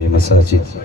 مساجد،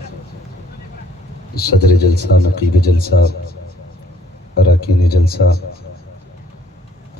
صدر جلسہ، نقیب جلسہ، اراکین جلسہ،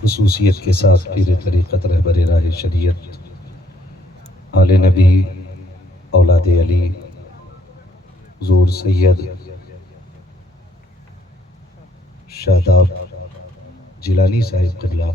خصوصیت کے ساتھ پیر طریقت رہبر راہ شریعت، آل نبی، اولاد علی، حضور سید شاداب جیلانی صاحب قبلہ،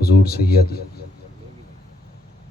حضور سید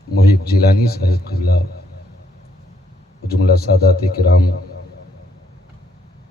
محب جیلانی صاحب قبلہ، جملہ سادات کرام،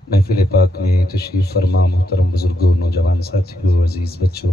محفل پاک میں تشریف فرما محترم بزرگوں، نوجوان ساتھیوں، عزیز بچوں،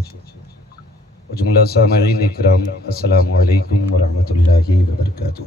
جملہ سامعین کرام، السلام علیکم ورحمۃ اللہ وبرکاتہ۔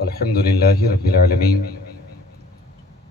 الحمدللہ رب العالمین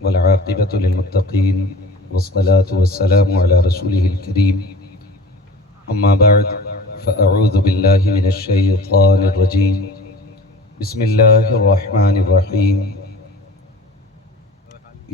والعاقبۃ للمتقین والصلاة والسلام علی رسولہ الکریم، اما بعد فاعوذ باللہ من الشیطان الرجیم، بسم اللہ الرحمن الرحیم،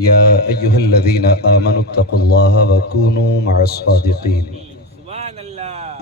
یا ایہا الذین آمنوا اتقوا اللہ وکونوا مع الصادقین۔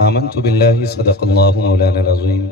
آمنت باللہ صدق اللہ مولانا العظیم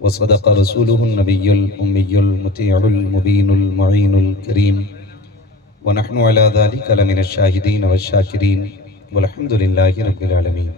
وصدق رسولہ النبی الأمی المطیع المبین المعین الکریم، ونحن علی ذلک لمن الشاہدین والشاکرین والحمد للہ رب العالمین۔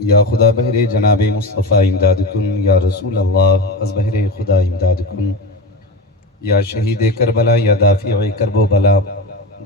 یا خدا بہر جناب مصطفیٰ امداد کن، یا رسول اللہ از بہر خدا امداد کن، یا شہید کربلا، یا دافع کرب و بلا،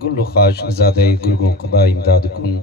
گل خاش زادہ گلگوں قبا امداد کن،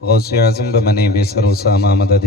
غوث اعظم بمنے بے سر و ساما مدد،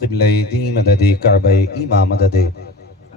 قبلہ دی مدد، کعبہ ایما مدد،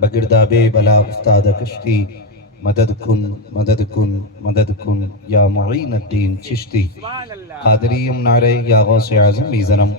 بگرداب بلا افتاد کشتی، مدد کن مدد کن مدد کن، یا معین الدین چشتی، قادری امنعرے، یا غوث اعظم میزنم،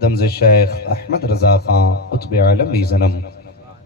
دمز شیخ احمد رضا خان قطب عالم میزنم،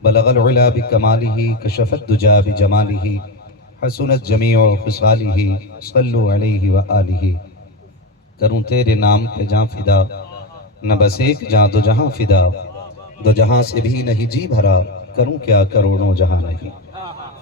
بلغ العلا بکمالہ، کشف الدجا بجمالہ، حسنت جمیع خصالہ، صلو علیہ وآلہ۔ کروں تیرے نام پہ جاں فدا، نہ بس ایک جاں دو جہاں فدا، دو جہاں سے بھی نہیں جی بھرا، کروں کیا کروڑوں جہاں نہیں۔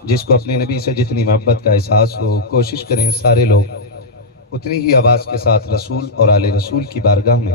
جس کو اپنے نبی سے جتنی محبت کا احساس ہو، کوشش کریں سارے لوگ اتنی ہی آواز کے ساتھ رسول اور آل رسول کی بارگاہ میں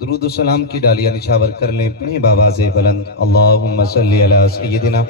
درود و سلام کی ڈالیاں نچھاور کر لیں، پڑھیں باواز بلند، اللہم صلی علی سیدنا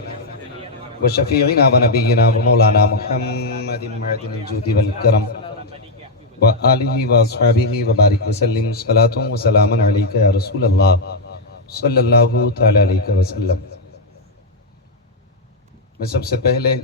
و شفیعنا و نبینا و مولانا محمد معدن الجود والکرم و آلہ و اصحابہ و بارک وسلم، صلاة و سلاما علیکہ یا رسول اللہ صلی اللہ تعالی علیہ وسلم۔ میں سب سے پہلے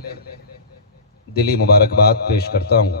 دلی مبارکباد پیش کرتا ہوں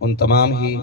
ان تمام ہی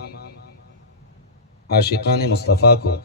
عاشقان مصطفیٰ کو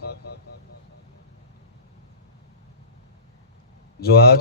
جو آج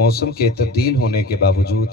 موسم کے تبدیل ہونے کے باوجود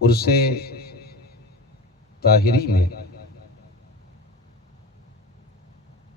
عرس طاہری میں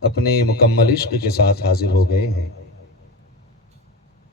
اپنے مکمل عشق کے ساتھ حاضر ہو گئے ہیں۔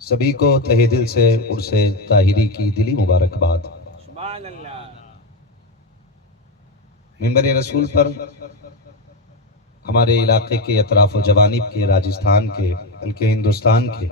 سبھی کو تہہ دل سے عرس طاہری کی دلی مبارکباد۔ منبر رسول پر ہمارے علاقے کے اطراف و جوانب کے، راجستھان کے، بلکہ ہندوستان کے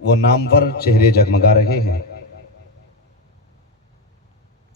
وہ نامور چہرے جگمگا رہے ہیں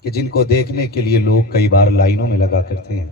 کہ جن کو دیکھنے کے لیے لوگ کئی بار لائنوں میں لگا کرتے ہیں،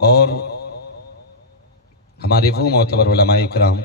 اور ہمارے وہ معتبر علماء کرام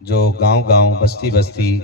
جو گاؤں گاؤں، بستی بستی،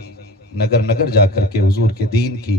نگر نگر جا کر کے حضور کے دین کی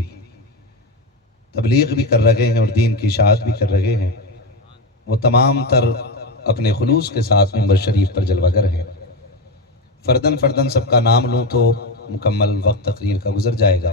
تبلیغ بھی کر رہے ہیں اور دین کی اشاعت بھی کر رہے ہیں، وہ تمام تر اپنے خلوص کے ساتھ منبر شریف پر جلوہ گر ہیں۔ فردن فردن سب کا نام لوں تو مکمل وقت تقریر کا گزر جائے گا،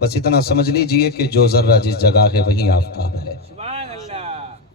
بس اتنا سمجھ لیجئے کہ جو ذرہ جس جگہ ہے وہیں آفتاب ہے۔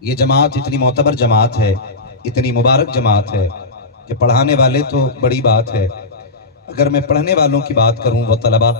یہ جماعت اتنی معتبر جماعت ہے، اتنی مبارک جماعت ہے کہ پڑھانے والے تو بڑی بات ہے، اگر میں پڑھنے والوں کی بات کروں، وہ طلبہ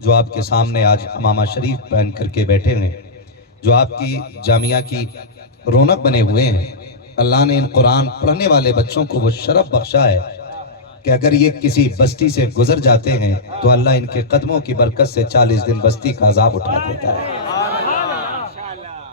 جو آپ کے سامنے آج امامہ شریف پہن کر کے بیٹھے ہیں، جو آپ کی جامعہ کی رونق بنے ہوئے ہیں، اللہ نے ان قرآن پڑھنے والے بچوں کو وہ شرف بخشا ہے کہ اگر یہ کسی بستی سے گزر جاتے ہیں تو اللہ ان کے قدموں کی برکت سے 40 دن بستی کا عذاب اٹھا دیتا ہے۔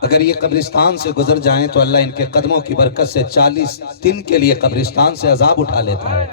اگر یہ قبرستان سے گزر جائیں تو اللہ ان کے قدموں کی برکت سے 40 دن کے لیے قبرستان سے عذاب اٹھا لیتا ہے۔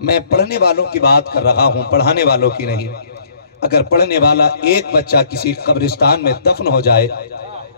میں پڑھنے والوں کی بات کر رہا ہوں، پڑھانے والوں کی نہیں۔ اگر پڑھنے والا ایک بچہ کسی قبرستان میں دفن ہو جائے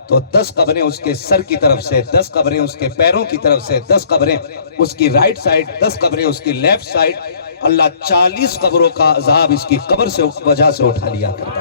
تو 10 قبریں اس کے سر کی طرف سے، 10 قبریں اس کے پیروں کی طرف سے، 10 قبریں اس کی رائٹ سائڈ، 10 قبریں اس کی لیفٹ سائڈ، اللہ 40 قبروں کا عذاب اس کی قبر سے وجہ سے اٹھا لیا کرتا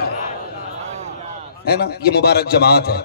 ہے نا۔ یہ مبارک جماعت ہے۔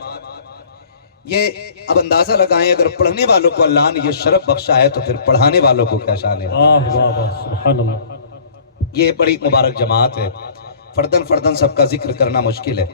یہ اب اندازہ لگائیں، اگر پڑھنے والوں کو اللہ نے یہ شرف بخشا ہے تو پھر پڑھانے والوں کو کیا شان ہے۔ سبحان اللہ۔ یہ بڑی مبارک جماعت ہے، فردن فردن سب کا ذکر کرنا مشکل ہے۔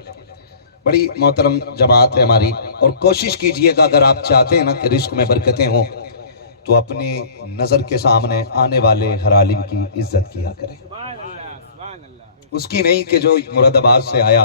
بڑی محترم جماعت ہے ہماری، اور کوشش کیجئے گا اگر آپ چاہتے ہیں نا کہ رزق میں برکتیں ہوں تو اپنی نظر کے سامنے آنے والے ہر عالم کی عزت کیا کریں، اس کی نہیں کہ جو مراد آباد سے آیا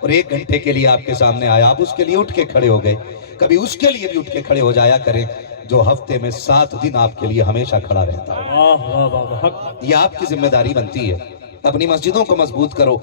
اور 1 گھنٹے کے لیے آپ کے سامنے آیا، آپ اس کے لیے اٹھ کے کھڑے ہو گئے۔ کبھی اس کے لیے بھی اٹھ کے کھڑے ہو جایا کریں جو ہفتے میں 7 دن آپ کے لیے ہمیشہ کھڑا رہتا ہے۔ یہ آپ کی ذمہ داری بنتی ہے۔ اپنی مسجدوں کو مضبوط کرو،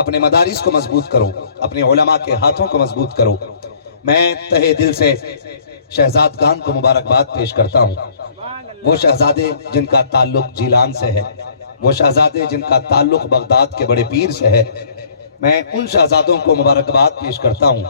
اپنے مدارس کو مضبوط کرو، اپنے علماء کے ہاتھوں کو مضبوط کرو۔ میں تہہ دل سے شہزادگان کو مبارکباد پیش کرتا ہوں، وہ شہزادے جن کا تعلق جیلان سے ہے، وہ شہزادے جن کا تعلق بغداد کے بڑے پیر سے ہے۔ میں ان شہزادوں کو مبارکباد پیش کرتا ہوں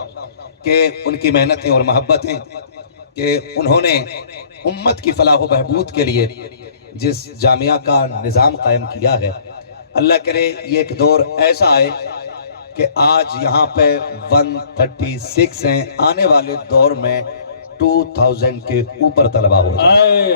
کہ ان کی محنتیں اور محبتیں، کہ انہوں نے امت کی فلاح و بہبود کے لیے جس جامعہ کا نظام قائم کیا ہے، اللہ کرے یہ ایک دور ایسا آئے کہ آج یہاں پہ 136 ہیں، آنے والے دور میں 2000 کے اوپر طلبہ ہو جائے۔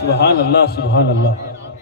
سبحان اللہ سبحان اللہ۔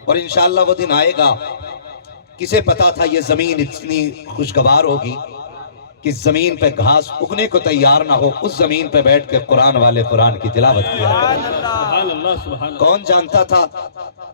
اور انشاءاللہ وہ دن آئے گا، کسے پتا تھا یہ زمین اتنی خوشگوار ہوگی کہ زمین پہ گھاس اگنے کو تیار نہ ہو، اس زمین پہ بیٹھ کے قرآن والے قرآن کی تلاوت کیا کریں۔ کون جانتا تھا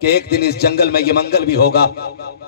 کہ ایک دن اس جنگل میں یہ منگل بھی ہوگا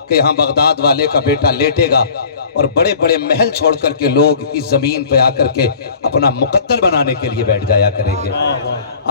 کہ یہاں بغداد والے کا بیٹا لیٹے گا اور بڑے بڑے محل چھوڑ کر کے لوگ اس زمین پہ آ کر کے اپنا مقدر بنانے کے لیے بیٹھ جایا کریں گے۔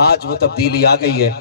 آج وہ تبدیلی آ گئی ہے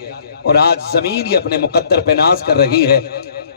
اور آج زمین یہ اپنے مقدر پہ ناز کر رہی ہے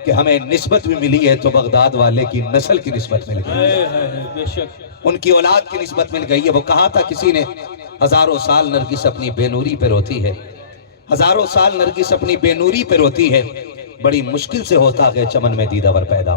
کہ ہمیں نسبت بھی ملی ہے تو بغداد والے کی نسل کی نسبت مل گئی ہے، ان کی اولاد کی نسبت مل گئی ہے۔ وہ کہا تھا کسی نے، 1000 سال نرگس اپنی بے نوری پہ روتی ہے، 1000 سال نرگس اپنی بے نوری پہ روتی ہے، بڑی مشکل سے ہوتا ہے چمن میں دیدہ ور پیدا۔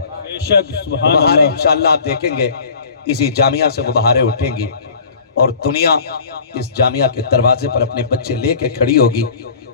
بہاریں انشاءاللہ آپ دیکھیں گے اسی جامعہ سے وہ بہاریں اٹھیں گی اور دنیا اس جامعہ کے دروازے پر اپنے بچے لے کے کھڑی ہوگی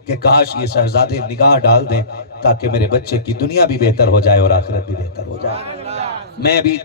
کہ کاش یہ شہزادے نگاہ ڈال دیں تاکہ میرے بچے کی دنیا بھی بہتر ہو جائے اور آخرت بھی بہتر ہو جائے۔ میں ابھی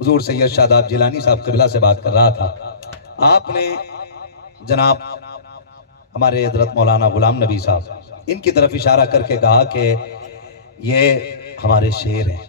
حضور سید شاداب جیلانی صاحب قبلہ سے بات کر رہا تھا، آپ نے جناب ہمارے حضرت مولانا غلام نبی صاحب ان کی طرف اشارہ کر کے کہا کہ یہ ہمارے شیر ہیں۔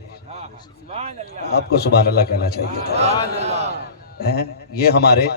آپ کو سبحان اللہ کہنا چاہیے تھا، یہ ہمارے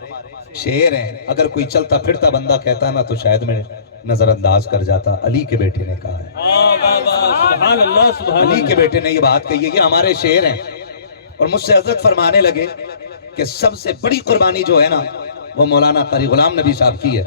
شیر ہیں۔ اگر کوئی چلتا پھرتا بندہ کہتا نا تو شاید میں نظر انداز کر جاتا۔ علی کے بیٹے نے کہا ہے، علی کے بیٹے نے یہ بات کہی ہے کہ ہمارے شیر ہیں، اور مجھ سے حضرت فرمانے لگے کہ سب سے بڑی قربانی جو ہے نا وہ مولانا قاری غلام نبی صاحب کی ہے،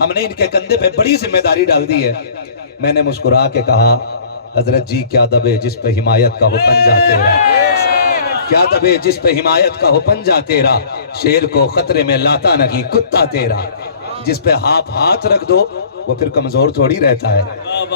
ہم نے ان کے کندھے پہ بڑی ذمہ داری ڈال دی ہے۔ میں نے مسکرا کے کہا حضرت جی کیا دبے جس پہ حمایت کا ہو پنجہ تیرا، کیا دبے جس پہ حمایت کا ہو پنجہ تیرا، شیر کو خطرے میں لاتا نہیں کتا تیرا، جس پہ ہاتھ رکھ دو وہ پھر کمزور تھوڑی رہتا ہے۔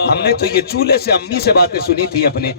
ہم نے تو یہ چولہے سے امی سے باتیں سنی تھی اپنے،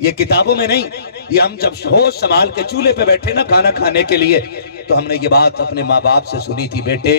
یہ کتابوں میں نہیں، یہ ہم جب ہوش سنبھال کے چولہے پہ بیٹھے نا کھانا کھانے کے لیے تو ہم نے یہ بات اپنے ماں باپ سے سنی تھی، بیٹے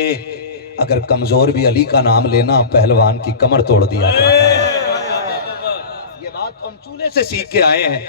اگر کمزور بھی علی کا نام لینا پہلوان کی کمر توڑ دیا کرتا ہے۔ یہ بات ہم چولہے سے سیکھ کے آئے ہیں،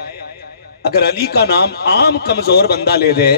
اگر علی کا نام عام کمزور بندہ لے دے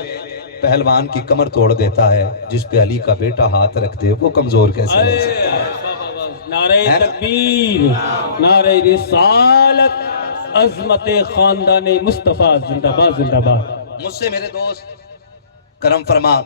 پہلوان کی کمر توڑ دیتا ہے، جس پہ علی کا بیٹا ہاتھ رکھ دے وہ کمزور کیسے ہو سکتا ہے؟ نعرہ تکبیر، نعرہ رسالت، عظمت خاندان مصطفیٰ زندہ باد زندہ باد۔ مجھ سے میرے دوست کرم فرما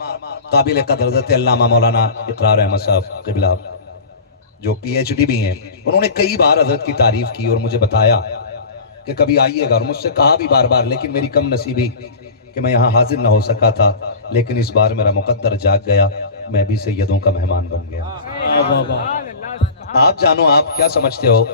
قابل قدر حضرت علامہ مولانا اقرار احمد صاحب قبلہ جو پی ایچ ڈی بھی ہیں، انہوں نے کئی بار حضرت کی تعریف کی اور مجھے بتایا کہ کبھی آئیے گا، اور مجھ سے کہا بھی بار بار، لیکن میری کم نصیبی کہ میں یہاں حاضر نہ ہو سکا تھا، لیکن اس بار میرا مقدر جاگ گیا، میں بھی سیدوں کا مہمان بن گیا۔ آپ جانو آپ کیا سمجھتے ہو،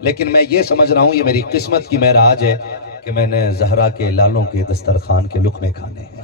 لیکن میں یہ سمجھ رہا ہوں یہ میری قسمت کی معراج ہے کہ میں نے زہرا کے لالوں کے دسترخوان کے لقمے کھانے ہیں۔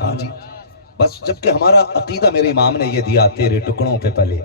ہاں جی، بس جبکہ ہمارا عقیدہ میرے امام نے یہ دیا، تیرے ٹکڑوں پہ پلے۔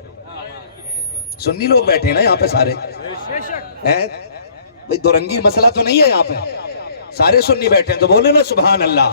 سنی لوگ بیٹھے نا یہاں پہ سارے ہیں، بھئی دو رنگی مسئلہ تو نہیں ہے یہاں پہ، سارے سنی بیٹھے ہیں تو بولے نا سبحان اللہ۔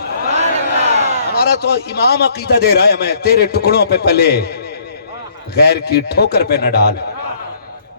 ہمارا تو امام عقیدہ دے رہا ہے ہمیں، تیرے ٹکڑوں پہ پلے غیر کی ٹھوکر پہ نہ ڈال،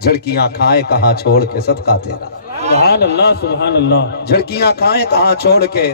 جھڑکیاں کھائیں کہاں چھوڑ کے صدقہ تیرا، سبحان اللہ سبحان اللہ۔ جھڑکیاں کھائیں کہاں چھوڑ کے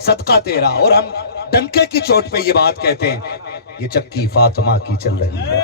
صدقہ تیرا۔ اور ہم ڈنکے کی چوٹ پہ یہ بات کہتے ہیں، یہ چکی فاطمہ کی چل رہی ہے،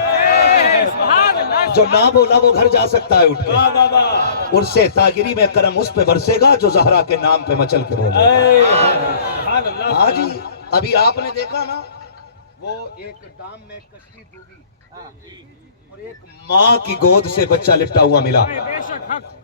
جو نہ بولا وہ گھر جا سکتا ہے اٹھ کے، اور سے تاگری میں کرم اس پہ برسے گا جو زہرا کے نام پہ مچل کے بولے گا۔ ہاں جی، ابھی آپ نے دیکھا نا وہ ایک ڈام میں کشتی ڈوبی اور ایک ماں کی گود سے بچہ لپٹا ہوا ملا،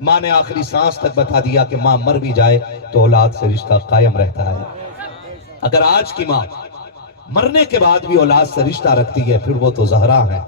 ماں نے آخری سانس تک بتا دیا کہ ماں مر بھی جائے تو اولاد سے رشتہ قائم رہتا ہے۔ اگر آج کی ماں مرنے کے بعد بھی اولاد سے رشتہ رکھتی ہے، پھر وہ تو زہرا ہے،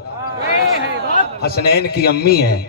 حسنین کی امی ہیں،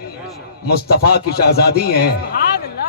مصطفیٰ کی شہزادی ہیں،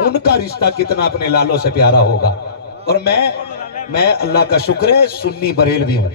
ان کا رشتہ کتنا اپنے لالوں سے پیارا ہوگا۔ اور میں اللہ کا شکر ہے سنی بریلوی ہوں،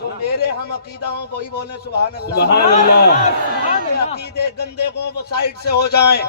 جو میرے ہم عقیدہ ہوں وہی بولیں سبحان اللہ۔ سبحان اللہ۔ عقیدے گندے کو وہ سائیڈ سے ہو جائیں۔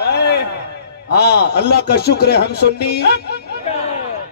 ہاں اللہ کا شکر ہے ہم سنی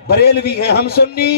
بریلوی ہیں، ہم سنی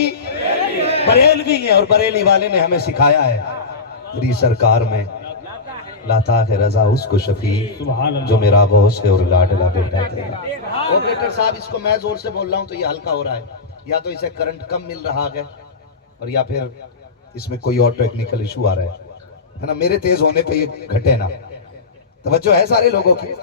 بریلوی ہیں، اور بریلی والے نے ہمیں سکھایا ہے میری سرکار میں لاتا ہے رضا اس کو شفیع جو میرا غوث ہے اور لاڈلا بیٹا تیرا۔ آپریٹر صاحب اس کو میں زور سے بول رہا ہوں تو یہ ہلکا ہو رہا ہے، یا تو اسے کرنٹ کم مل رہا ہے اور یا پھر اس میں کوئی اور ٹیکنیکل ایشو آ رہا ہے نا، میرے تیز ہونے پہ یہ گھٹے نا۔ توجہ ہے سارے لوگوں کی؟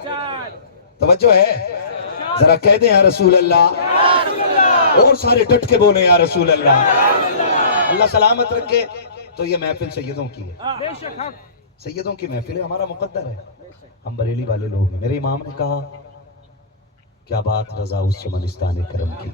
توجہ ہے؟ ذرا کہہ دیں یا رسول اللہ، اور سارے ڈٹ کے بولیں یا رسول اللہ۔ اللہ سلامت رکھے۔ تو یہ محفل سیدوں کی ہے، سیدوں کی محفل ہے، ہمارا مقدر ہے، ہم بریلی والے لوگ ہیں۔ میرے امام نے کہا کیا بات رضا اس چمنستان کرم کی،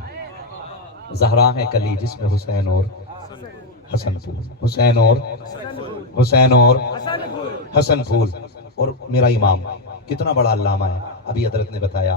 زہرا ہے کلی جس میں حسین اور حسن پھول، حسین اور حسن پھول۔ اور میرا امام کتنا بڑا علامہ ہے، ابھی حضرت نے بتایا،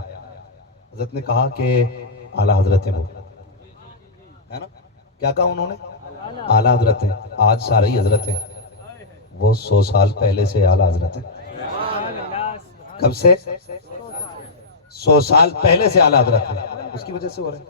حضرت نے کہا کہ اعلیٰ حضرت ہیں وہ، ہے نا؟ کیا کہا انہوں نے؟ اعلیٰ حضرت ہیں، آج سارے ہی حضرت ہیں، وہ 100 سال پہلے سے اعلیٰ حضرت ہیں۔ کب سے؟ 100 سال پہلے سے اعلیٰ حضرت ہیں، اس کی وجہ سے ہو رہے ہیں۔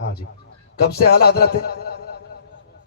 ہاں جی، کب سے اعلیٰ حضرت ہیں؟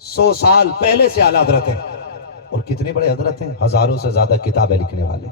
100 سال پہلے سے اعلیٰ حضرت ہیں۔ اور کتنے بڑے حضرت ہیں؟ ہزاروں سے زیادہ کتابیں لکھنے والے،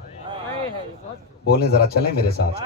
بولیں ذرا چلیں میرے ساتھ،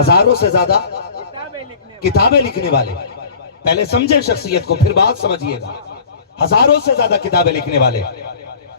ہزاروں سے زیادہ کتابیں لکھنے والے۔ پہلے سمجھیں شخصیت کو پھر بات سمجھیے گا، ہزاروں سے زیادہ کتابیں لکھنے والے۔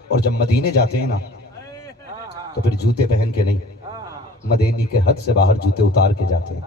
اور جب مدینے جاتے ہیں نا تو پھر جوتے پہن کے نہیں، مدینے کے حد سے باہر جوتے اتار کے جاتے ہیں،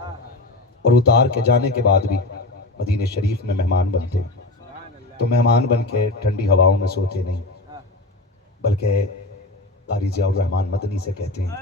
اور اتار کے جانے کے بعد بھی مدینے شریف میں مہمان بنتے ہیں۔ تو مہمان بن کے ٹھنڈی ہواؤں میں سوتے نہیں، بلکہ قاری ضیاء الرحمن مدنی سے کہتے ہیں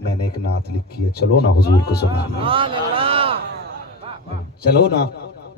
میں نے ایک نعت لکھی ہے، چلو نا حضور کو سنانی ہے، چلو نا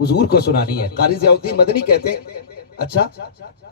حضور کو سنانی ہے۔ قاری ضیاء الدین مدنی کہتے ہیں اچھا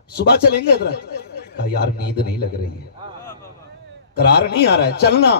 صبح چلیں گے حضرت؟ کہا یار نیند نہیں لگ رہی ہے، قرار نہیں آ رہا ہے، چلنا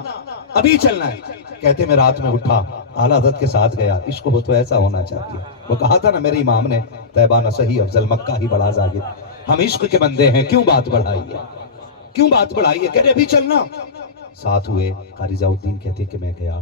ابھی چلنا ہے۔ کہتے میں رات میں اٹھا، اعلیٰ حضرت کے ساتھ گیا، عشق ہو تو ایسا ہونا چاہتی ہے۔ وہ کہا تھا نا میرے امام نے طیبہ نہ صحیح افضل مکہ ہی بڑا زاہد، ہم عشق کے بندے ہیں، کیوں بات بڑھائی ہے، کیوں بات بڑھائی ہے؟ کہہ رہے ابھی چلنا۔ ساتھ ہوئے، قاری ضیاء الدین کہتے کہ میں گیا،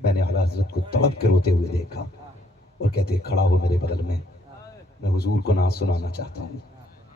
میں نے اعلیٰ حضرت کو تڑپ کے روتے ہوئے دیکھا، اور کہتے کھڑا ہو میرے بغل میں حضور کو نعت سنانا چاہتا ہوں۔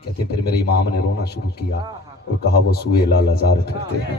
کہتے پھر میرے امام نے رونا شروع کیا اور کہا وہ سوئے لال ازار پھرتے ہیں،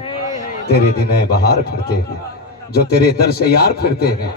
تیرے دن بہار پھرتے ہیں، جو تیرے در سے یار پھرتے ہیں،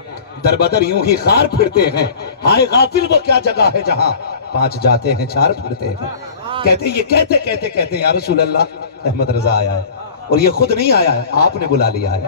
در بدر یوں ہی خار پھرتے ہیں، ہائے غافل وہ کیا جگہ ہے جہاں 5 جاتے ہیں 4 پھرتے ہیں۔ کہتے یہ کہتے یا رسول اللہ احمد رضا آیا ہے، اور یہ خود نہیں آیا ہے، آپ نے بلا لیا ہے۔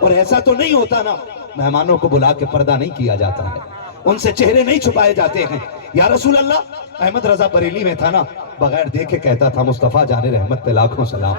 اور ایسا تو نہیں ہوتا نا، مہمانوں کو بلا کے پردہ نہیں کیا جاتا ہے، ان سے چہرے نہیں چھپائے جاتے ہیں۔ یا رسول اللہ احمد رضا بریلی میں تھا نا، بغیر دیکھے کہتا تھا مصطفیٰ جان رحمت پہ لاکھوں سلام،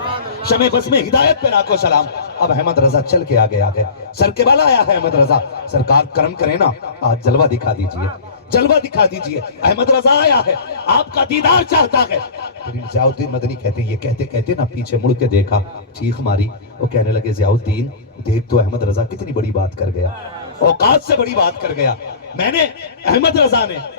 شمع بس میں ہدایت پہ لاکھوں سلام۔ اب احمد رضا چل کے آگے سر کے بل آیا ہے احمد رضا، سرکار کرم کرے نا آج جلوہ دکھا دیجئے، جلوہ دکھا دیجئے، احمد رضا آیا ہے، آپ کا دیدار چاہتا ہے۔ پھر ضیاء الدین مدنی کہتے ہیں، یہ کہتے نا پیچھے مڑ کے دیکھا، چیخ ماری، وہ کہنے لگے ضیاء الدین دیکھ تو احمد رضا کتنی بڑی بات کر گیا، اوقات سے بڑی بات کر گیا۔ میں نے احمد رضا نے،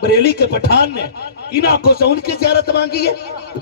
بریلی کے پٹھان نے ان آنکھوں سے ان کی زیارت مانگی ہے،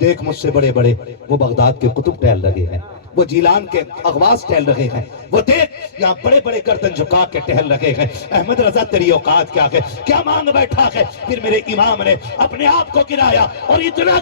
دیکھ مجھ سے بڑے بڑے وہ بغداد کے قطب ٹہل لگے ہیں، وہ جیلان کے اغواس ٹہل رہے ہیں، وہ دیکھ یہاں بڑے بڑے گردن جھکا کے ٹہل رہے ہیں، احمد رضا تیری اوقات کیا ہے، کیا مانگ بیٹھا ہے؟ پھر میرے امام نے اپنے آپ کو گرایا اور اتنا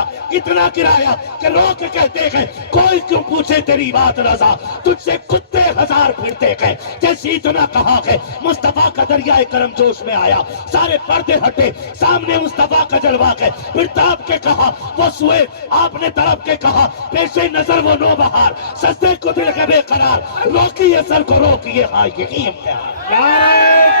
گرایا کہ لوگ کہتے ہیں کوئی کیوں پوچھے تیری بات رضا، تجھ سے کتے ہزار پھرتے ہیں، جیسے اتنا کہا ہے مصطفیٰ کا دریائے کرم جوش میں آیا، سارے پردے ہٹے، سامنے مصطفیٰ کا جلوہ ہے، پھر تاب کے کہا وہ سوئے، آپ نے طرف کے کہا پیش نظر وہ نو بہار، سجدے کو دل کے بے قرار، روکیے سر کو روکیے ہاں یہی امتحان۔ نعرہ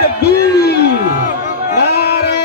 تکبیر، نعرہ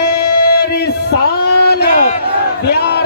رسالت، دیار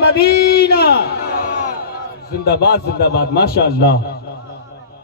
مدینہ، زندہ باد ماشاءاللہ۔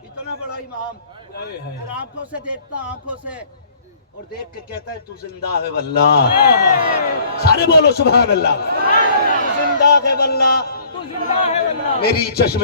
اتنا بڑا امام اور آنکھوں سے دیکھتا، آنکھوں سے، اور دیکھ کے کہتا ہے تو زندہ ہے واللہ، سارے بولو سبحان اللہ، تو زندہ ہے واللہ، میری چشم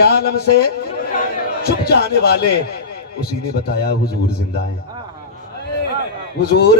عالم سے چھپ جانے والے، اسی نے بتایا حضور زندہ ہیں، حضور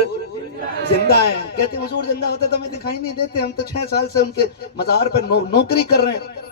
زندہ ہیں، کہتے ہیں حضور زندہ ہوتے تو ہمیں دکھائی نہیں دیتے، ہم تو 6 سال سے ان کے مزار پر نوکری کر رہے ہیں۔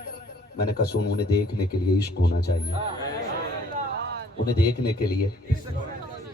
میں نے کہا سن، انہیں دیکھنے کے لیے عشق ہونا چاہیے، انہیں دیکھنے کے لیے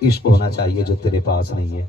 عشق ہونا چاہیے جو تیرے پاس نہیں ہے۔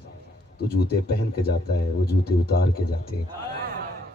تو جوتے پہن کے جاتا ہے، وہ جوتے اتار کے جاتے ہیں،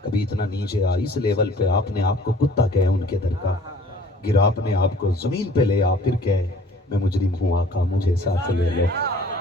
کبھی اتنا نیچے آ، اس لیول پہ آپ نے آپ کو کتا کہے ان کے در کا، گرا اپنے آپ کو زمین پہ لے آ، پھر کہے میں مجرم ہوں آقا مجھے ساتھ لے لو،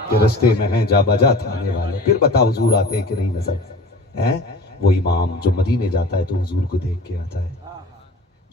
کہ رستے میں ہیں جا بجا تھانے والے، پھر بتا حضور آتے ہیں کہ نہیں نظر ہیں؟ وہ امام جو مدینے جاتا ہے تو حضور کو دیکھ کے آتا ہے،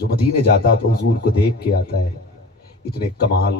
جو مدینے جاتا ہے تو حضور کو دیکھ کے آتا ہے، اتنے کمال،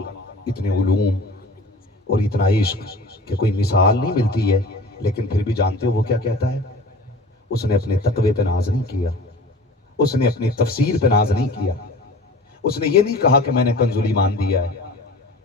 اتنے علوم اور اتنا عشق کہ کوئی مثال نہیں ملتی ہے، لیکن پھر بھی جانتے ہو وہ کیا کہتا ہے؟ اس نے اپنے تقوی پہ ناز نہیں کیا، اس نے اپنی تفسیر پہ ناز نہیں کیا، اس نے یہ نہیں کہا کہ میں نے کنز ایمان دیا ہے۔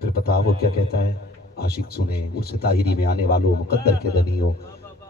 پھر پتا وہ کیا کہتا ہے؟ عاشق سنیں اس طاہری میں آنے والوں، مقدر کے دنی ہو،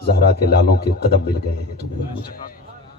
زہرا کے لالوں کے قدم مل گئے ہیں تمہیں اور مجھے،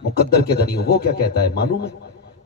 مقدر کے دنی ہو۔ وہ کیا کہتا ہے معلوم ہے؟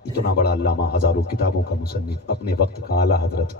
اتنا بڑا علامہ، ہزاروں کتابوں کا مصنف، اپنے وقت کا اعلیٰ حضرت،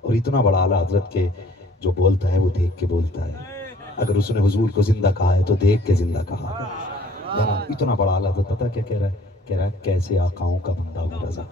اور اتنا بڑا اعلیٰ حضرت کے جو بولتا ہے وہ دیکھ کے بولتا ہے، اگر اس نے حضور کو زندہ کہا ہے تو دیکھ کے زندہ کہا ہے۔ اتنا بڑا اعلیٰ حضرت پتہ کیا کہہ رہا ہے؟ کہہ رہا ہے کیسے آقاؤں کا بندہ ہوں رضا،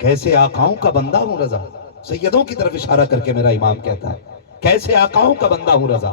کیسے آقاؤں کا بندہ ہوں رضا، سیدوں کی طرف اشارہ کر کے میرا امام کہتا ہے کیسے آقاؤں کا بندہ ہوں رضا،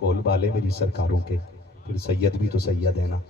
بول بالے میری سرکاروں کے، پھر سید بھی تو سید ہے نا،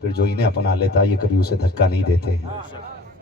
پھر جو انہیں اپنا لیتا یہ کبھی اسے دھکا نہیں دیتے ہیں۔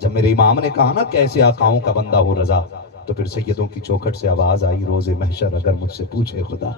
جب میرے امام نے کہا نا کیسے آقاؤں کا بندہ ہوں رضا، تو پھر سیدوں کی چوکھٹ سے آواز آئی روز محشر اگر مجھ سے پوچھے خدا،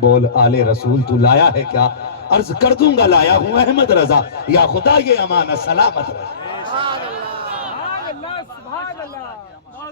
بول آل رسول تو لایا ہے کیا؟ عرض کر دوں گا لایا ہوں احمد رضا، یا خدا یہ امانت سلامت رہے،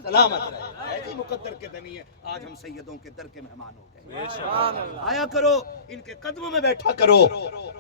سلامت رہے۔ اے جی مقدر کے دنی ہے، آج ہم سیدوں کے در کے مہمان ہو گئے، آیا کرو ان کے قدموں میں بیٹھا کرو،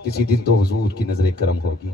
کسی دن تو حضور کی نظر کرم ہوگی۔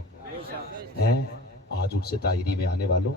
آج ان سے طاہری میں آنے والوں،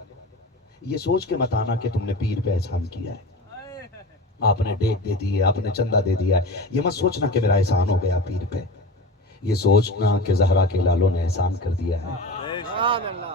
یہ سوچ کے مت آنا کہ تم نے پیر پہ احسان کیا ہے، آپ نے ڈیک دے دی ہے، آپ نے چندہ دے دیا ہے، یہ مت سوچنا کہ میرا احسان ہو گیا پیر پہ، یہ سوچنا کہ زہرا کے لالوں نے احسان کر دیا ہے،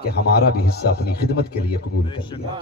کہ ہمارا بھی حصہ اپنی خدمت کے لیے قبول کر لیا،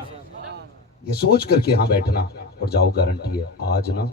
یہ سوچ کر کے یہاں بیٹھنا، اور جاؤ گارنٹی ہے آج نا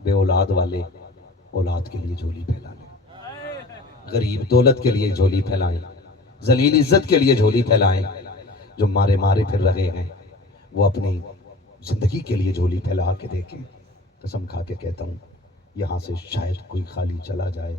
بے اولاد والے اولاد کے لیے جھولی پھیلا لیں، غریب دولت کے لیے جھولی پھیلائیں، ذلیل عزت کے لیے جھولی پھیلائیں، جو مارے پھر رہے ہیں وہ اپنی زندگی کے لیے جھولی پھیلا کے دیکھیں۔ قسم کھا کے کہتا ہوں یہاں سے شاید کوئی خالی چلا جائے،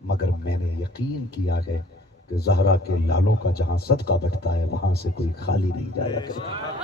مگر میں نے یقین کیا ہے کہ زہرا کے لالوں کا جہاں صدقہ بٹتا ہے وہاں سے کوئی خالی نہیں جایا کرتا،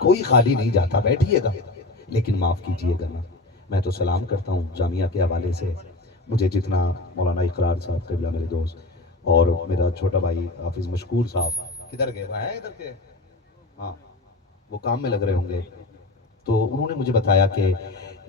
کوئی خالی نہیں جاتا، بیٹھیے گا لیکن معاف کیجئے گا نا۔ میں تو سلام کرتا ہوں جامعہ کے حوالے سے، مجھے جتنا مولانا اقرار صاحب قبلہ میرے دوست، اور میرا چھوٹا بھائی حافظ مشکور صاحب، کدھر گئے وہ ہیں ادھر کے؟ ہاں وہ کام میں لگ رہے ہوں گے، تو انہوں نے مجھے بتایا کہ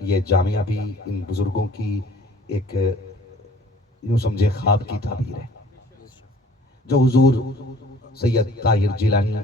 یہ جامعہ بھی ان بزرگوں کی ایک یوں سمجھے خواب کی تعبیر ہے، جو حضور سید طاہر جیلانی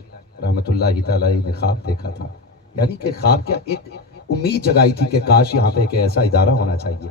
رحمت اللہ تعالی نے خواب دیکھا تھا، یعنی کہ خواب کیا ایک امید جگائی تھی کہ کاش یہاں پہ ایک ایسا ادارہ ہونا چاہیے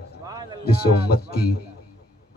جس سے امت کی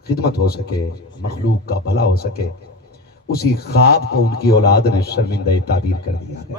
خدمت ہو سکے، مخلوق کا بھلا ہو سکے۔ اسی خواب کو ان کی اولاد نے شرمندہ تعبیر کر دیا ہے۔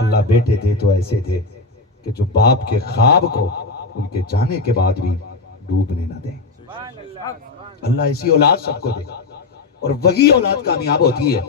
اللہ بیٹے دے تو ایسے دے کہ جو باپ کے خواب کو ان کے جانے کے بعد بھی ڈوبنے نہ دیں، اللہ ایسی اولاد سب کو دے۔ اور وہی اولاد کامیاب ہوتی ہے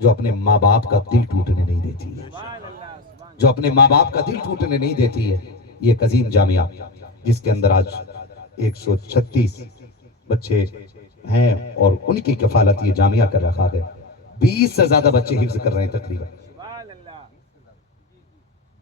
جو اپنے ماں باپ کا دل ٹوٹنے نہیں دیتی ہے، جو اپنے ماں باپ کا دل ٹوٹنے نہیں دیتی ہے۔ یہ ایک عظیم جامعہ جس کے اندر آج 136 بچے ہیں اور ان کی کفالت یہ جامعہ کر رہا ہے۔ 20 سے زیادہ بچے حفظ کر رہے ہیں تقریباً،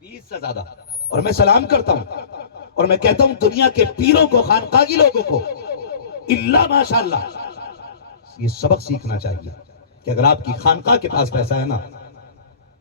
20 سے زیادہ۔ اور میں سلام کرتا ہوں اور میں کہتا ہوں دنیا کے پیروں کو، خانقاہی لوگوں کو اللہ ماشاءاللہ یہ سبق سیکھنا چاہیے کہ اگر آپ کی خانقاہ کے پاس پیسہ ہے نا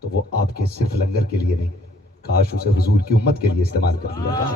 تو وہ آپ کے صرف لنگر کے لیے نہیں، کاش اسے حضور کی امت کے لیے استعمال کر لیا جائے،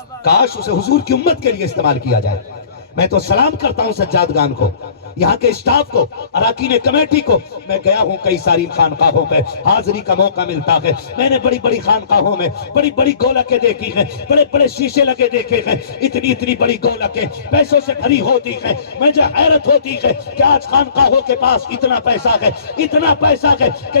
کاش اسے حضور کی امت کے لیے استعمال کیا جائے۔ میں تو سلام کرتا ہوں سجادگان کو، یہاں کے اسٹاف کو، اراکین کمیٹی کو۔ میں گیا ہوں کئی ساری خانقاہوں پہ، حاضری کا موقع ملتا ہے، میں نے بڑی بڑی خانقاہوں میں بڑی بڑی گولکیں دیکھی ہیں، بڑے بڑے شیشے لگے دیکھے ہیں، اتنی اتنی بڑی گولکیں پیسوں سے بھری ہوتی ہیں۔ مجھے حیرت ہوتی ہے کہ آج خانقاہوں کے پاس اتنا پیسہ ہے، اتنا پیسہ ہے کہ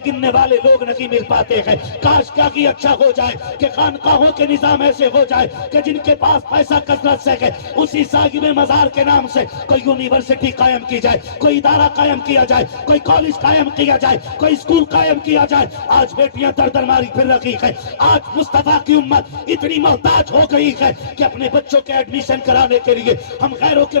گننے والے لوگ نہیں مل پاتے ہیں۔ کاش کیا کہ اچھا ہو جائے کہ خانقاہوں کے نظام ایسے ہو جائے کہ جن کے پاس پیسہ کثرت سے ہے اسی صاحب مزار کے نام سے کوئی یونیورسٹی قائم کی جائے، کوئی ادارہ قائم کیا جائے، کوئی کالج قائم کیا جائے، کوئی اسکول قائم کیا جائے۔ آج بیٹیاں در در ماری پھر رہی ہے، آج مصطفیٰ کی امت اتنی محتاج ہو گئی ہے کہ اپنے بچوں کے ایڈمیشن کرانے کے لیے ہم غیروں کے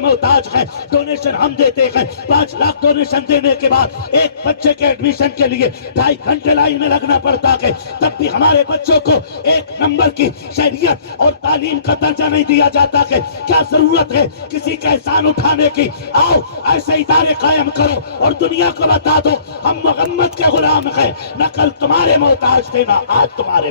محتاج ہیں۔ ڈونیشن ہم دیتے ہیں، 5 لاکھ ڈونیشن دینے کے بعد ایک بچے کے ایڈمیشن کے لیے 2.5 گھنٹے لائن میں لگنا پڑتا ہے، تب بھی ہمارے بچوں کو 1 نمبر کی شہریت اور تعلیم کا درجہ نہیں دیا جاتا ہے۔ کیا ضرورت ہے کسی کا احسان اٹھانے کی؟ آؤ ایسے ادارے قائم کرو اور دنیا کو بتا دو ہم محمد کے غلام ہیں، نہ کل تمہارے محتاج تھے نہ آج تمہارے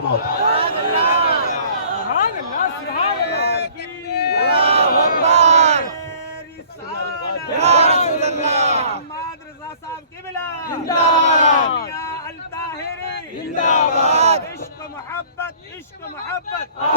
محتاج۔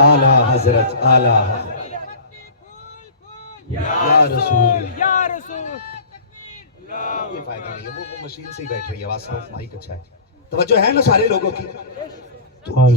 اعلیٰ حضرت، اعلیٰ حضرت، یا رسول، یہ فائدہ نہیں ہے، وہ مشین سے ہی بیٹھ رہی ہے، آواز صاف مائک اچھا ہے، توجہ ہے نا سارے لوگوں کی؟ تو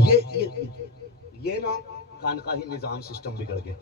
یہ نا خانقاہی نظام سسٹم بگڑ گئے،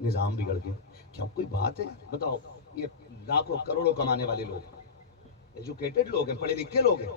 نظام بگڑ گئے۔ کیا کوئی بات ہے؟ بتاؤ، یہ لاکھوں کروڑوں کمانے والے لوگ، ایجوکیٹڈ لوگ ہیں، پڑھے لکھے لوگ ہیں،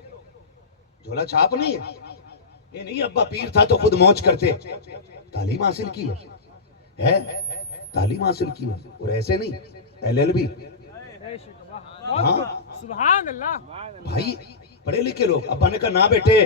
جھولا چھاپ نہیں ہے، یہ نہیں ابا پیر تھا تو خود موج کرتے، تعلیم حاصل کی ہے، تعلیم حاصل کی ہے، اور ایسے نہیں LLB، ہاں سبحان اللہ بھائی پڑھے لکھے لوگ۔ ابا نے کہا نہ بیٹے،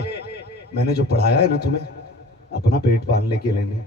میں نے جو پڑھایا ہے نا تمہیں اپنا پیٹ پالنے کے لیے نہیں،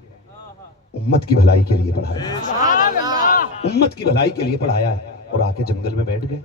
امت کی بھلائی کے لیے پڑھایا ہے، سبحان اللہ امت کی بھلائی کے لیے پڑھایا ہے۔ اور آ کے جنگل میں بیٹھ گئے،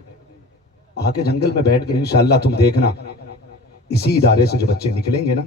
آ کے جنگل میں بیٹھ گئے، انشاءاللہ تم دیکھنا اسی ادارے سے جو بچے نکلیں گے نا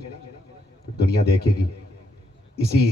دنیا دیکھے گی، اسی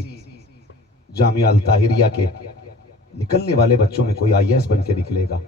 جامعہ الطاہریہ کے نکلنے والے بچوں میں کوئی IAS بن کے نکلے گا،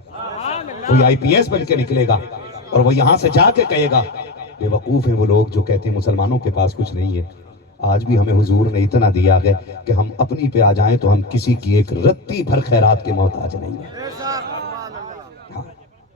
کوئی IPS بن کے نکلے گا، اور وہ یہاں سے جا کے کہے گا بے وقوف ہیں وہ لوگ جو کہتے ہیں مسلمانوں کے پاس کچھ نہیں ہے۔ آج بھی ہمیں حضور نے اتنا دیا ہے کہ ہم اپنی پہ آ جائیں تو ہم کسی کی ایک رتی بھر خیرات کے محتاج نہیں ہیں، ہاں،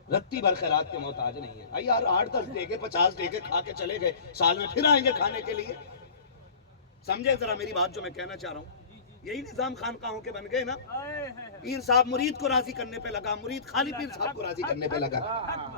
رتی بھر خیرات کے محتاج نہیں ہیں۔ بھائی یار 8-10 دے کے 50 دے کے کھا کے چلے گئے، سال میں پھر آئیں گے کھانے کے لیے۔ سمجھے ذرا میری بات جو میں کہنا چاہ رہا ہوں، یہی نظام خانقاہوں کے بن گئے نا، پیر صاحب مرید کو راضی کرنے پہ لگا، مرید خالی پیر صاحب کو راضی کرنے پہ لگا،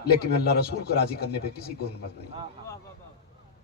لیکن اللہ رسول کو راضی کرنے پہ کسی کو ہمت نہیں،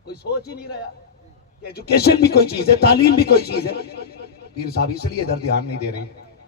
کوئی سوچ ہی نہیں رہا کہ ایجوکیشن بھی کوئی چیز ہے، تعلیم بھی کوئی چیز ہے۔ پیر صاحب اس لیے ادھر دھیان نہیں دے رہے ہیں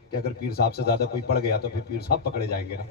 کہ اگر پیر صاحب سے زیادہ کوئی پڑھ گیا تو پھر پیر صاحب پکڑے جائیں گے نا،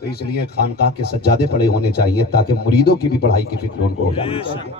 تو اس لیے خانقاہ کے سجادے پڑے ہونے چاہیے تاکہ مریدوں کی بھی پڑھائی کی فکر ان کو ہو جانی چاہیے،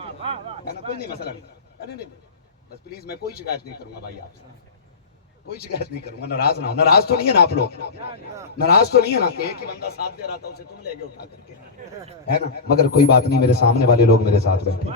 ہے نا؟ کوئی نہیں مسئلہ نہیں، نہیں بس پلیز میں کوئی شکایت نہیں کروں گا بھائی، آپ سے کوئی شکایت نہیں کروں گا، ناراض نہ ہو، ناراض تو نہیں ہے نا آپ لوگ، ناراض تو نہیں ہے نا کہ ایک ہی بندہ ساتھ دے رہا تھا اسے تم لے گئے اٹھا کر کے، ہے نا؟ مگر کوئی بات نہیں، میرے سامنے والے لوگ میرے ساتھ بیٹھے،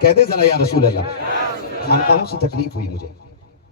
کہہ دے ذرا یا رسول اللہ۔ خانقاہوں سے تکلیف ہوئی مجھے،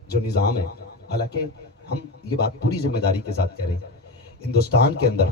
جو نظام ہے، حالانکہ ہم یہ بات پوری ذمہ داری کے ساتھ کہہ رہے ہیں، ہندوستان کے اندر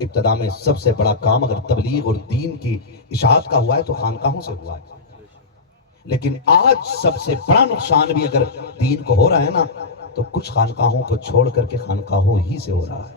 ابتدا میں سب سے بڑا کام اگر تبلیغ اور دین کی اشاعت کا ہوا ہے تو خانقاہوں سے ہوا ہے، لیکن آج سب سے بڑا نقصان بھی اگر دین کو ہو رہا ہے نا تو کچھ خانقاہوں کو چھوڑ کر کے خانقاہوں ہی سے ہو رہا ہے،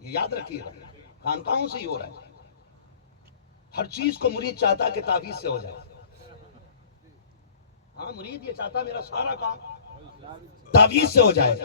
یہ یاد رکھیے گا، خانقاہوں سے ہی ہو رہا ہے۔ ہر چیز کو مرید چاہتا ہے کہ تعویذ سے ہو جائے، ہاں مرید یہ چاہتا ہے میرا سارا کام تعویذ سے ہو جائے،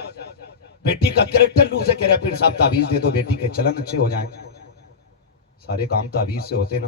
بیٹی کا کریکٹر لوز ہے، کہہ رہا ہے پیر صاحب تعویذ دے دو بیٹی کے چلن اچھے ہو جائیں. سارے کام تعویذ سے ہوتے نا.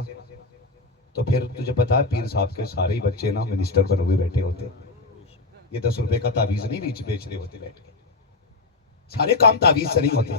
تو پھر تجھے پتا ہے پیر صاحب کے سارے ہی بچے نا منسٹر بنے ہوئے بیٹھے ہوتے. یہ 10 روپے کا تعویذ نہیں بیچ رہے ہوتے بیٹھ کے. سارے کام تعویذ سے نہیں ہوتے.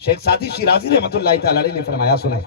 شیخ سعدی شیرازی رحمت اللہ تعالی علیہ نے فرمایا، سنیں،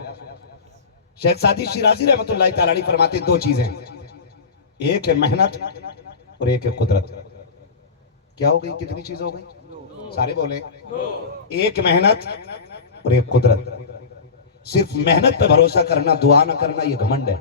شیخ سعدی شیرازی رحمت اللہ تعالی علیہ فرماتے 2 چیزیں، ایک ہے محنت اور ایک ہے قدرت. کیا ہو گئی؟ کتنی چیز ہو گئی؟ سارے بولے. ایک محنت اور ایک قدرت. صرف محنت پہ بھروسہ کرنا، دعا نہ کرنا، یہ گھمنڈ ہے.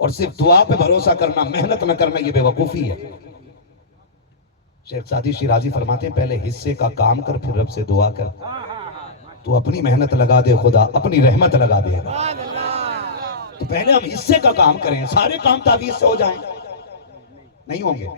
اور صرف دعا پہ بھروسہ کرنا، محنت نہ کرنا، یہ بے وقوفی ہے. شیخ سعدی شیرازی فرماتے ہیں پہلے حصے کا کام کر، پھر رب سے دعا کر. تو اپنی محنت لگا دے، خدا اپنی رحمت لگا دے گا. تو پہلے ہم حصے کا کام کریں. سارے کام تعویذ سے ہو جائیں نہیں ہوں گے.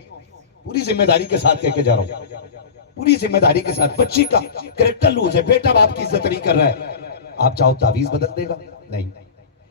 پوری ذمہ داری کے ساتھ کہہ کے جا رہا ہوں، پوری ذمہ داری کے ساتھ. بچی کا کریکٹر لوز ہے، بیٹا باپ کی عزت نہیں کر رہا ہے، آپ چاہو تعویذ بدل دے گا؟ نہیں.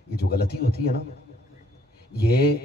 یہ جو غلطی ہوتی ہے نا، یہ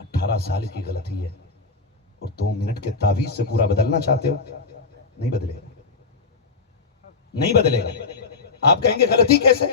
18 سال کی غلطی ہے. اور 2 منٹ کے تعویذ سے پورا بدلنا چاہتے ہو؟ نہیں بدلے گا، نہیں بدلے گا. آپ کہیں گے غلطی کیسے؟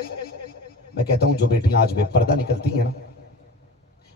میں کہتا ہوں جو بیٹیاں آج بے پردہ نکلتی ہیں نا،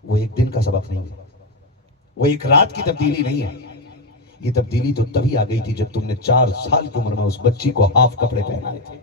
وہ ایک دن کا سبق نہیں ہے، وہ ایک رات کی تبدیلی نہیں ہے. یہ تبدیلی تو تبھی آ گئی تھی جب تم نے 4 سال کی عمر میں اس بچی کو ہاف کپڑے پہنائے تھے.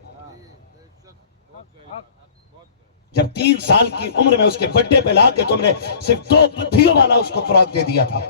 جب 3 سال کی عمر میں اس کے بڑے پہ لا کے تم نے صرف 2 بدھیوں والا اس کو فراق دے دیا تھا،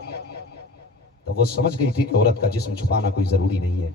تو وہ سمجھ گئی تھی کہ عورت کا جسم چھپانا کوئی ضروری نہیں ہے.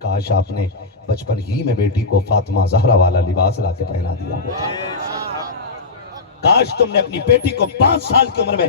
کاش آپ نے بچپن ہی میں بیٹی کو فاطمہ زہرا والا لباس لا کے پہنا دیا ہوتا. کاش تم نے اپنی بیٹی کو 5 سال کی عمر میں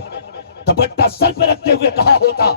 دوپٹہ سر پہ رکھتے ہوئے کہا ہوتا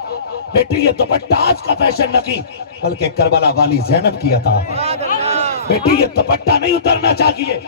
بیٹی یہ دوپٹہ آج کا فیشن نہ کی بلکہ کربلا والی زینب کیا تھا. بیٹی یہ دوپٹہ نہیں اترنا چاہیے.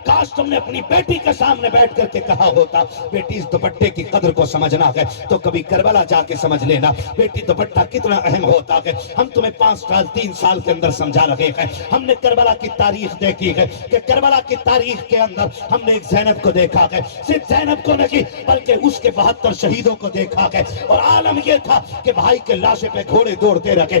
کاش تم نے اپنی بیٹی کے سامنے بیٹھ کر کے کہا ہوتا بیٹی اس دوپٹے کی قدر کو سمجھنا ہے تو کبھی کربلا جا کے سمجھ لینا بیٹی دوپٹہ کتنا اہم ہوتا ہے. ہم تمہیں 3 سال کے اندر سمجھا رہے ہیں. ہم نے کربلا کی تاریخ دیکھی ہے کہ کربلا کی تاریخ کے اندر ہم نے ایک زینب کو دیکھا ہے. صرف زینب کو نہیں بلکہ اس کے 72 شہیدوں کو دیکھا ہے. اور عالم یہ تھا کہ بھائی کے لاشے پہ گھوڑے دوڑتے رکھے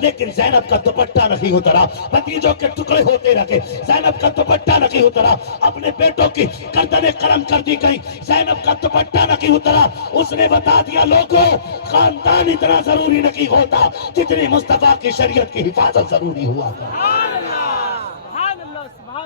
لیکن زینب کا دوپٹہ نہیں اترا. بھتیجوں کے ٹکڑے ہوتے رکھے، زینب کا دوپٹہ نہیں اترا. اپنے بیٹوں کی گردنیں قلم کر دی گئی، زینب کا دوپٹہ نہیں اترا. اس نے بتا دیا لوگوں خاندان اتنا ضروری نہیں ہوتا جتنی مصطفیٰ کی شریعت کی حفاظت ضروری ہوا.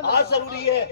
آج ضروری ہے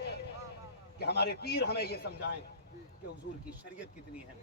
کہ ہمارے پیر ہمیں یہ سمجھائیں کہ حضور کی شریعت کتنی ہے.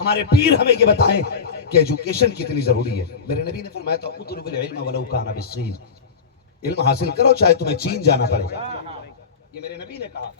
ہمارے پیر ہمیں یہ بتائیں کہ ایجوکیشن کتنی ضروری ہے. میرے نبی نے فرمایا تھا اطلب العلم ولو کان بالصین، علم حاصل کرو چاہے تمہیں چین جانا پڑے. یہ میرے نبی نے کہا.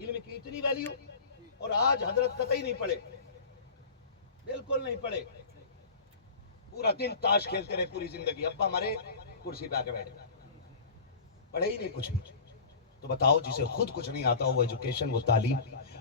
علم کی اتنی ویلیو. اور آج حضرت قطعی نہیں پڑھے، بالکل نہیں پڑھے. پورا دن تاش کھیلتے رہے پوری زندگی. ابا مرے کرسی پہ آ کے بیٹھے، پڑھے ہی نہیں کچھ. تو بتاؤ جسے خود کچھ نہیں آتا ہو وہ ایجوکیشن، وہ تعلیم،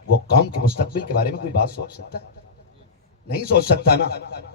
وہ قوم کے مستقبل کے بارے میں کوئی بات سوچ سکتا ہے؟ نہیں سوچ سکتا نا.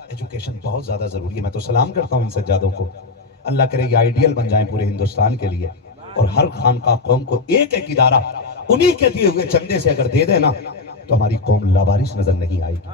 ایجوکیشن بہت زیادہ ضروری ہے. میں تو سلام کرتا ہوں ان سجادوں کو. اللہ کرے یہ آئیڈیل بن جائیں پورے ہندوستان کے لیے. اور ہر خانقاہ قوم کو ایک ایک ادارہ انہی کے دیے ہوئے چندے سے اگر دے دے نا تو ہماری قوم لاوارث نظر نہیں آئے گی.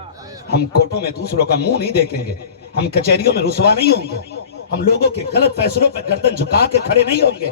ہم کوٹوں میں دوسروں کا منہ نہیں دیکھیں گے، ہم کچہریوں میں رسوا نہیں ہوں گے، ہم لوگوں کے غلط فیصلوں پہ گردن جھکا کے کھڑے نہیں ہوں گے.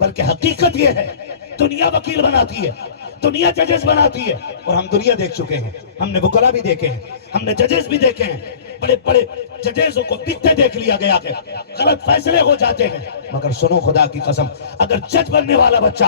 بلکہ حقیقت یہ ہے دنیا وکیل بناتی ہے، دنیا ججز بناتی ہے. اور ہم دنیا دیکھ چکے ہیں، ہم نے وکلا بھی دیکھے ہیں، ہم نے ججز بھی دیکھے ہیں. بڑے بڑے ججزوں کو دکھتے دیکھ لیا گیا کہ غلط فیصلے ہو جاتے ہیں. مگر سنو خدا کی قسم، اگر جج بننے والا بچہ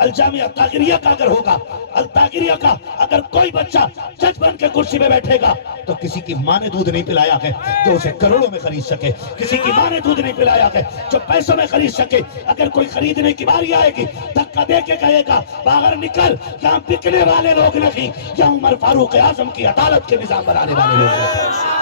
الجامعہ طاہریہ کا اگر ہوگا، الطاہریہ کا اگر کوئی بچہ جج بن کے کرسی پہ بیٹھے گا تو کسی کی ماں نے دودھ نہیں پلایا ہے جو اسے کروڑوں میں خرید سکے. کسی کی ماں نے دودھ نہیں پلایا ہے جو پیسوں میں خرید سکے. اگر کوئی خریدنے کی باری آئے گی دھکا دے کے کہے گا باہر نکل، یہاں بکنے والے لوگ نہیں، یہاں عمر فاروق اعظم کی عدالت کے نظام بنانے والے لوگ ہیں.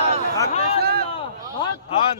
ہاں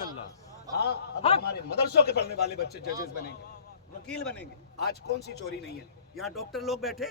اگر ہمارے مدرسوں کے پڑھنے والے بچے ججز بنیں گے، وکیل بنیں گے. آج کون سی چوری نہیں ہے؟ یہاں ڈاکٹر لوگ بیٹھے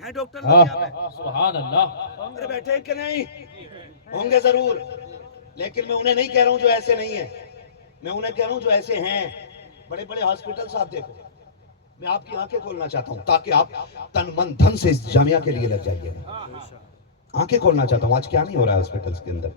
ہیں، ڈاکٹر لوگ یہاں پہ سبحان اللہ. ارے بیٹھے کہ نہیں؟ ہوں گے ضرور. لیکن میں انہیں نہیں کہہ رہا ہوں جو ایسے نہیں ہیں، میں انہیں کہہ رہا ہوں جو ایسے ہیں. بڑے بڑے ہاسپٹلز آپ دیکھو. میں آپ کی آنکھیں کھولنا چاہتا ہوں تاکہ آپ تن من دھن سے اس جامعہ کے لیے لگ جائیے. آنکھیں کھولنا چاہتا ہوں. آج کیا نہیں ہو رہا ہے ہاسپٹلز کے اندر؟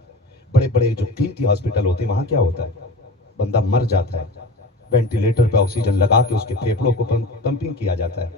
بڑے بڑے جو قیمتی ہاسپٹل ہوتے ہیں وہاں کیا ہوتا ہے؟ بندہ مر جاتا ہے، وینٹیلیٹر پہ آکسیجن لگا کے اس کے پھیپڑوں کو پمپنگ کیا جاتا ہے،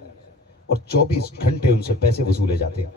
اور 24 گھنٹے ان سے پیسے وصولے جاتے ہیں۔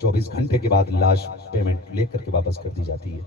24 گھنٹے کے بعد لاش پیمنٹ لے کر کے واپس کر دی جاتی ہے۔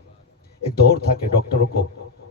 ایک دور تھا کہ ڈاکٹروں کو،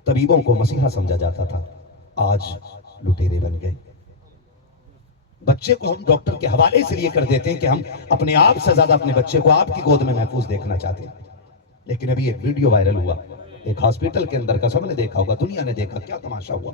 طبیبوں کو مسیحا سمجھا جاتا تھا، آج لٹیرے بن گئے۔ بچے کو ہم ڈاکٹر کے حوالے سے لیے کر دیتے ہیں کہ ہم اپنے آپ سے زیادہ اپنے بچے کو آپ کی گود میں محفوظ دیکھنا چاہتے ہیں۔ لیکن ابھی ایک ویڈیو وائرل ہوا ایک ہاسپٹل کے اندر کا، سب نے دیکھا ہوگا، دنیا نے دیکھا، کیا تماشا ہوا۔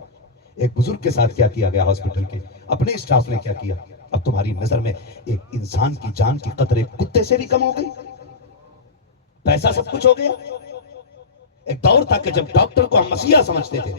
ایک بزرگ کے ساتھ کیا کیا گیا ہاسپٹل کے، اپنے اسٹاف نے کیا کیا۔ اب تمہاری نظر میں ایک انسان کی جان کی قدر ایک کتے سے بھی کم ہو گئی؟ پیسہ سب کچھ ہو گیا؟ ایک دور تھا کہ جب ڈاکٹر کو ہم مسیحا سمجھتے تھے،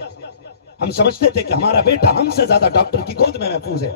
ہم سمجھتے تھے کہ ہمارا بیٹا ہم سے زیادہ ڈاکٹر کی گود میں محفوظ ہے،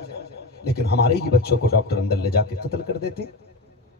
لیکن ہمارے ہی بچوں کو ڈاکٹر اندر لے جا کے قتل کر دیتے۔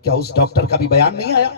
کیا اس ڈاکٹر کا بھی بیان نہیں آیا؟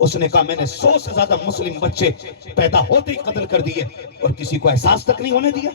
اس نے کہا میں نے 100 سے زیادہ مسلم بچے پیدا ہوتے ہی قتل کر دیے اور کسی کو احساس تک نہیں ہونے دیا۔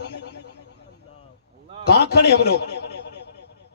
کہاں کھڑے ہم لوگ؟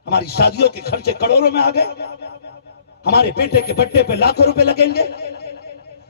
ہماری شادیوں کے خرچے کروڑوں میں آ گئے، ہمارے بیٹے کے برتھڈے پہ لاکھوں روپے لگیں گے۔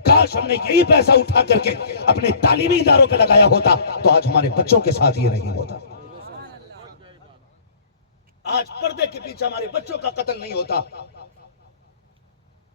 کاش ہم نے یہی پیسہ اٹھا کر کے اپنے تعلیمی اداروں پہ لگایا ہوتا تو آج ہمارے بچوں کے ساتھ یہ نہیں ہوتا، آج پردے کے پیچھے ہمارے بچوں کا قتل نہیں ہوتا۔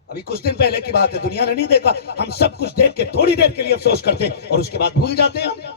ابھی کچھ دن پہلے کی بات ہے، دنیا نے نہیں دیکھا، ہم سب کچھ دیکھ کے تھوڑی دیر کے لیے افسوس کرتے ہیں اور اس کے بعد بھول جاتے ہیں۔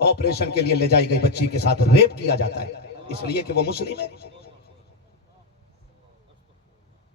آپریشن کے لیے لے جائی گئی بچی کے ساتھ ریپ کیا جاتا ہے اس لیے کہ وہ مسلم ہے۔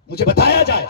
مجھے بتایا جائے،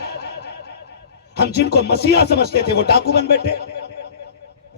ہم جن کو مسیحا سمجھتے تھے وہ ڈاکو بن بیٹھے۔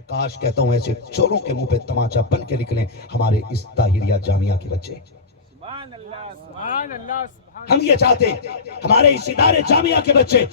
کاش کہتا ہوں ایسے چوروں کے منہ پہ تماچا بن کے نکلیں ہمارے اس طاہریہ جامعہ کے بچے۔ سبحان اللہ، سبحان اللہ، سبحان ہم یہ چاہتے ہیں ہمارے اس ادارے جامعہ کے بچے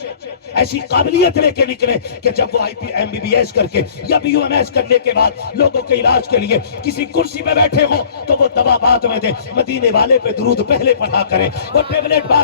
ایسی قابلیت لے کے نکلے کہ جب وہ MBBS کر کے یا BUMS کرنے کے بعد لوگوں کے علاج کے لیے کسی کرسی پہ بیٹھے ہوں تو وہ دوا بعد میں دیں، مدینے والے پہ درود پہلے پڑھا کریں، وہ ٹیبلٹ بعد